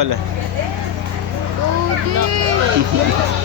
pala.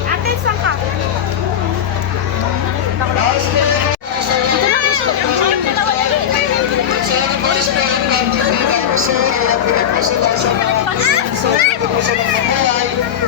Ate, saan ka?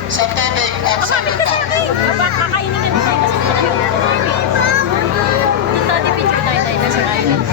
Sa tubig at sa lupa. Kakainin ka na tayo kasi dito natin picture tayo sa island.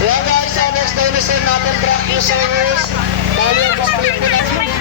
Yeah guys, next donation natin Brachiosaurus. Dahil yung complete po natin yung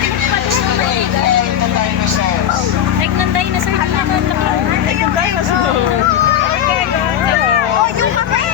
dinosaurs. Like ng dinosaur, di naman like ng dinosaur. Oh, yung kape!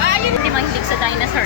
Ayun, hindi mahilig sa dinosaur.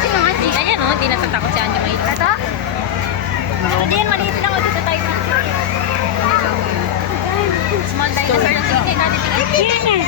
Sino nga? Ayan o, hindi natatakot si Andy mahilig. Ito? Hindi yan, maliit lang o dito tayo. Small dinosaur lang. Tingin natin. Tingin.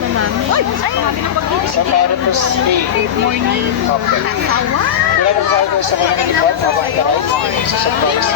Mamami. Ay, mami ng pag-ibig. Sa Platypus A. Good morning. Okay. Asawa. Wala mong cargo sa mga nilipad, mabang karay, sa surprise.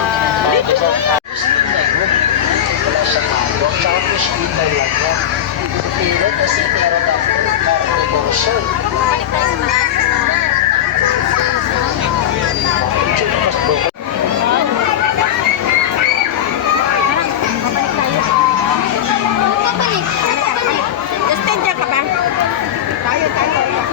Wala siyang halo, tsaka fish eater lang yan. Pero kasi meron na carnivore. Balik tayo sa mga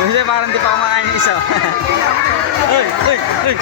Kasi parang di pa kumakain ng isa. Uy, uy, uy.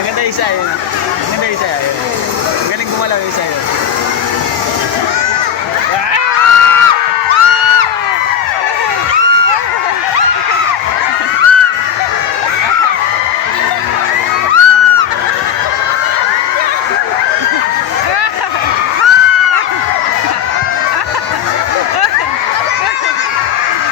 Ang ganda isa yun. Ang ganda isa yun. Galing gumalaw yung isa yun.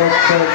Check, check.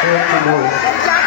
Check, hello. Check, check.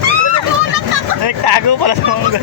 May magugulat dyan. Nagtago pala sa mga gusto.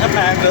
Nakatago.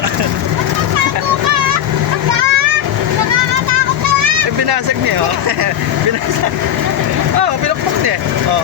Binasag niya, oh. Binasag. Oh, pinukpok niya. Oh.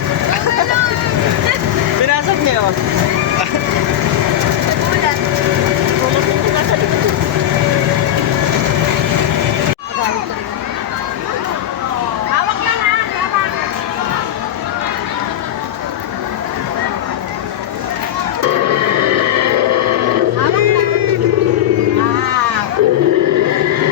Binasag niya, oh.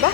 ba?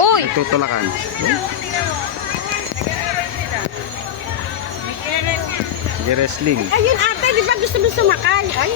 Uy! Tutulakan. Sige, wrestling. Ayun ate, di ba gusto mo sumakay? Ay.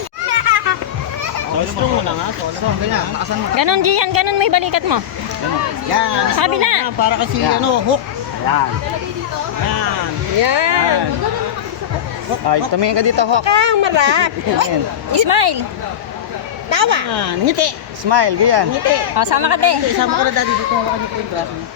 Ganon, Gian. Ganon may balikat mo. Yan. Sabi na. Para kasi hook. Yan. Yan. Yan. Ay, tumingin ka dito, Hawk. Kang marap. Yan. Smile. Tawa. Ngiti. Smile, ganyan. O, sama ka, te. Isama ko na daddy dito. Hawakan niyo po yung braso niyo.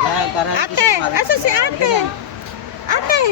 Yan, para Ate, asa si ate? Ate,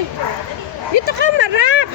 dito ka marap.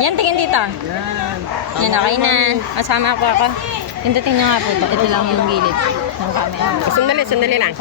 Yan, tingin dito. Yan. Yan, okay na. Masama ako. Pindutin nyo nga po ito. Ito lang yung gilid ng camera. Sandali lang.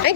Ay,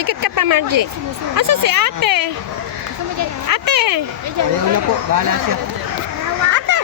dikit ka pa, Margie. Asa si ate? Ate! Ayaw na po, bahala siya. Ate!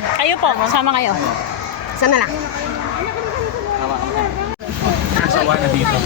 Kayo po, sama kayo. Sana lang. Asawa na dito.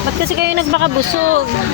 Ba't kasi kayo nagbakabusog? Yan,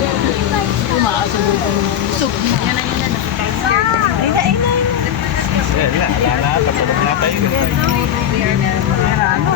wala na. Patulog na tayo.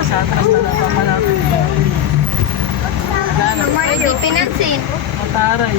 Sa atras na napapanapin. Hindi pinansin. Mataray.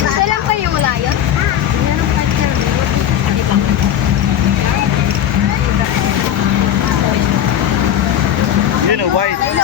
Isa lang pa yung layon? Yun, white. Ay,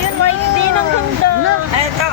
yun, white din ang ganda. Ay, ito.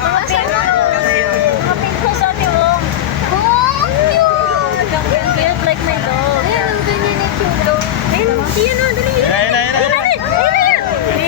Kapit ko sa tiwong. Oh, cute! Cute like my dog. Ayun, ang ganyan ni Chulo. Ayun, yun o, dali. Ayun, ayun, ayun.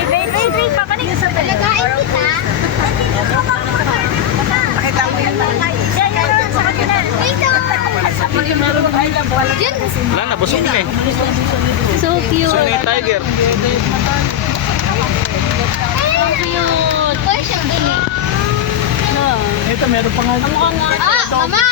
Wait, papanig. Alagain kita. Pakita mo yun. Yan, sa kanila. Wala na, busog na eh. So cute. So, yung tiger. Cute. Ito siyang dili. No. Ito, meron pa nga. Kamukha nga. Ah, mama!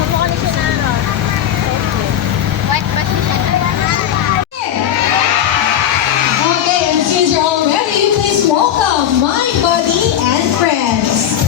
Kamukha ni siya na. White ba siya na? Okay, and since you're all ready, please welcome my buddy and friends.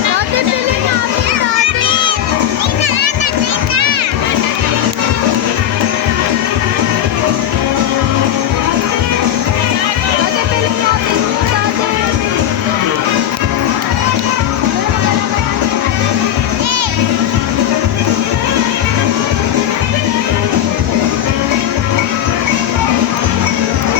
Dati, pili natin, dati!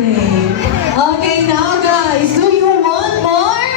today. Okay, now guys, do you want more?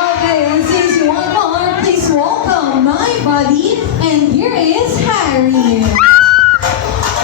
Okay, and since you want more, please welcome my buddy, and here is Harry.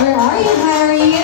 Where are you, Harry?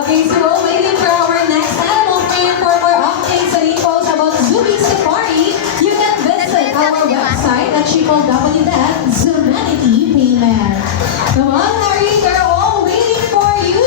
Okay, so while waiting for our next animal friend for more updates and infos about Zooey Safari, you can visit our website at www.zoomanity.payment. Come on, Harry, they're all waiting for you.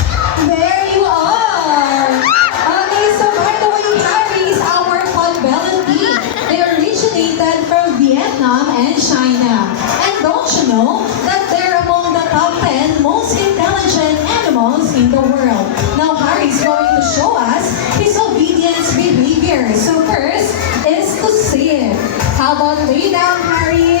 There you are. Okay, so by the way, Harry is our pot-bellied pig. They originated from Vietnam and China. And don't you know that they're among the top 10 most intelligent animals in the world? Now Harry is going to show us his obedience behavior. So first is to sit. How about lay down, Harry?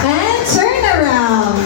And turn around.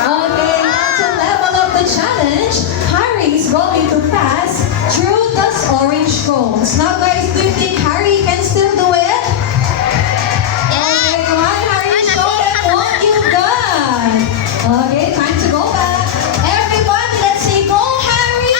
Okay, now to level up the challenge, Harry is going to pass through those orange cones. Now guys, do you think Harry can still do it? Okay, come on, Harry, show them what you've done. Okay, time to go back. Everybody, let's say go, Harry!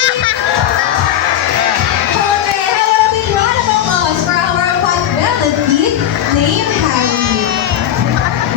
Okay, have a big round of applause for our pot-bellied pig named Harry.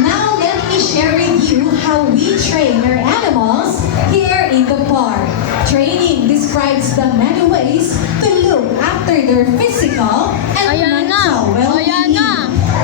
Now let me share with you how we train our animals here in the park. Training describes the many ways to look after their physical and mental well-being.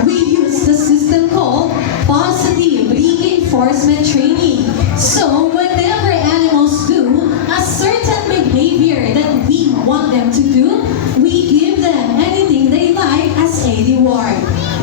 We use the system called positive reinforcement training. So whenever animals do a certain behavior that we want them to do, we give them anything they like as a reward.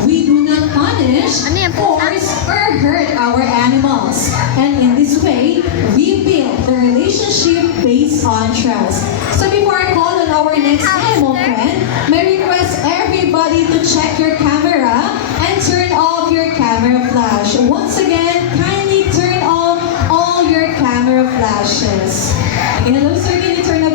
We do not punish, force, or hurt our animals. And in this way, we build the relationship based on trust. So before I call on our next animal friend, may request everybody to check your camera and turn off your camera flash. Once again, kindly turn off all your camera flashes. Okay, hello sir, can you turn off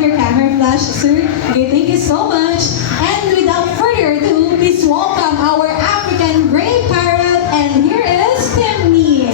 your camera flash, sir? Okay, thank you so much. And without further ado, please welcome our African gray parrot, and here is Timmy.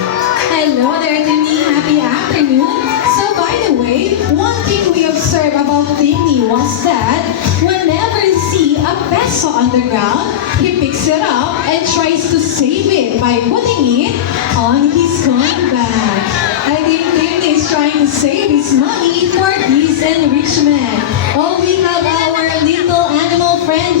Hello there, Timmy. Happy afternoon. So by the way, one thing we observed about Timmy was that whenever he see a peso on the ground, he picks it up and tries to save it by putting it on his coin bag. I think Timmy is trying to save his money for his enrichment. Oh, we have our little animal friend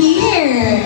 here.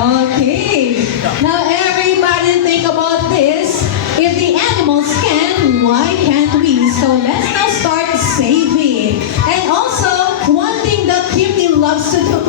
Okay. Now everybody think about this. If the animals can, why can't we? So let's now start saving. And also, one thing that Timmy loves to do,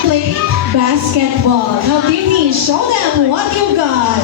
play basketball. Now Timmy, show them what you got.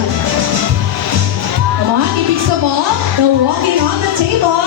Come on, he picks the ball. Now walking on the table.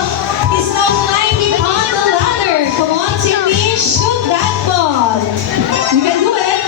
He's now climbing on the ladder. Come on, Timmy, shoot that ball. You can do it.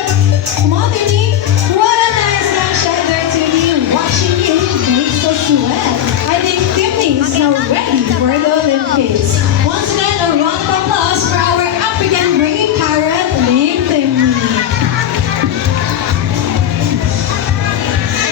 Come on, Timmy. What a nice young shot there, Timmy. Watching you makes us sweat. I think Timmy is now ready for the Olympics. Once again, a round of applause for our African gray parrot named Timmy.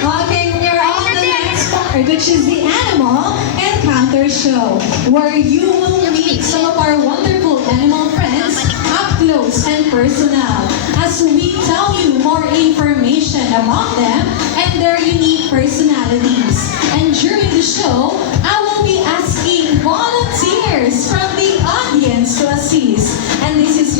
Okay, we're on the next part, which is the Animal Encounter Show, where you will meet some of our wonderful animal friends up close and personal, as we tell you more information about them and their unique personalities. And during the show, I will be asking volunteers from the audience to assist. And this is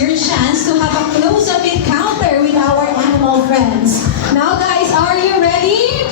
your chance to have a close-up encounter with our animal friends. Now guys, are you ready?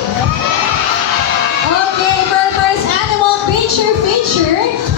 Okay, for first animal feature,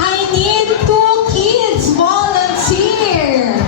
I need 2 kids volunteer.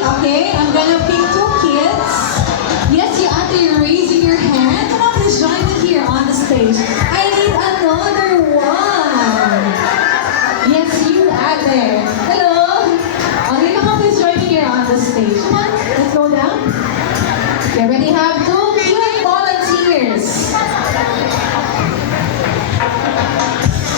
Okay, I'm gonna pick 2 kids. Yes, you have to raising your hand. Come on, please join me here on the stage. I need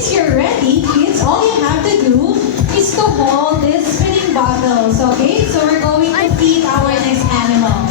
since you're ready, kids, all you have to do is to hold these spinning bottles, okay? So we're going to feed our next animal.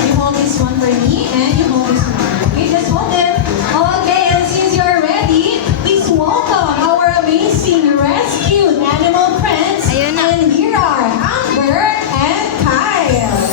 You hold this one for me, and you hold this one. Okay, just hold it. Okay, and since you're ready, please welcome our amazing rescued animal friends. Ayun na. And here are Amber and Kyle.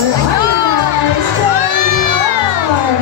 Where are you guys? There you are.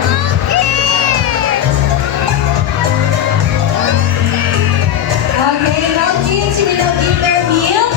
Okay, now kids, you will give their meal,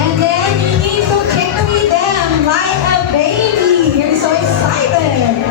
and then you need to carry them like a baby. You're so excited.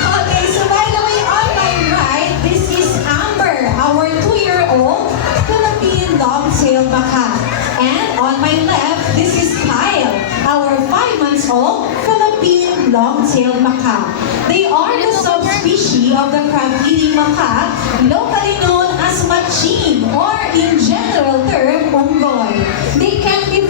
Okay, so by the way, on my right, this is Amber, our 2-year-old Philippine long-tailed macaque. And on my left, this is Kyle, our 5-month-old Philippine long-tailed macaque. They are the subspecies of the crab-eating macaque, locally known as machine, or in general term, unggoy. They can be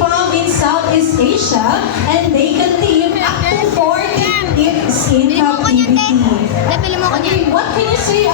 found in Southeast Asia, and they can live up to 40 years in Bili mo ko niyan, te. captivity. Te, bili mo ko niyan. Okay, what can you say?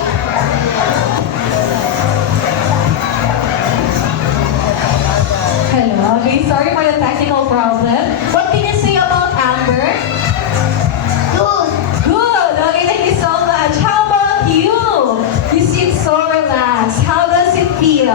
Hello. Okay, sorry for the technical problem. What can you say about Amber? Good. Good. Okay, thank you so much. How about you? You seem so relaxed. How does it feel?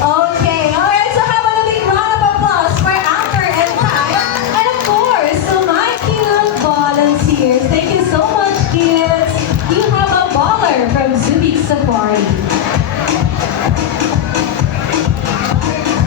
Okay. All right. So how about a big round of applause for Amber and Kyle, and of course to my cute volunteers. Thank you so much, kids. You have a baller from Zubik Safari.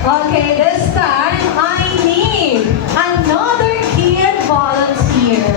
Okay, this time I need another kid volunteer.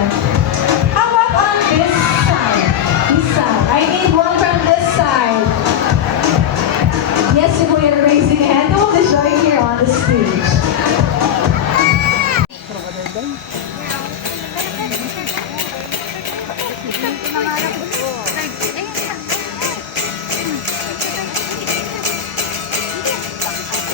How about on this side? This side. I need one from this side. Yes, if we are raising a hand, we'll be showing here on the stage.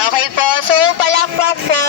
Okay po, so palakpak po.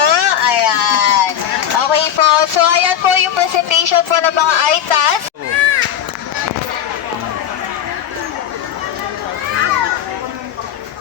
Ayan. Okay po, so ayan po yung presentation po ng mga ITAS.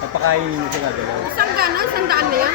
Papakainin mo sila dalawa. Isang gano'n, 100 na yan.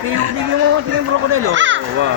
Tingin mo yung crocodile. Oh, wow.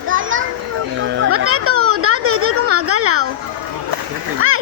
Galang. Ba't ito? Daddy, di gumagalaw. Ay!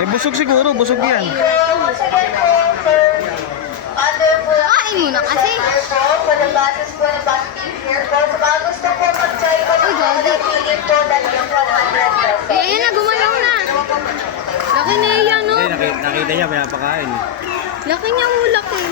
May busog siguro, busog yan. Kain mo na kasi. Eh, ayan na, gumalaw na. Laki na yan, no? Hindi, nakita niya, may napakain. Laki niya mo, laki.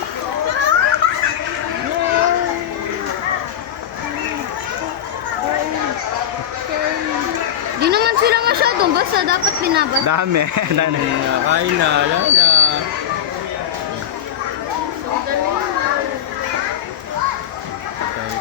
Di naman sila masyado, basta dapat pinabas. Dami. Kain na, wala na.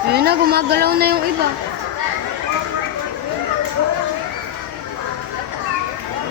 Ayun na, gumagalaw na yung iba.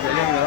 Galing, no?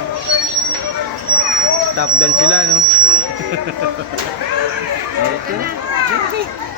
Top dance sila, no?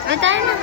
Ay, tayo na.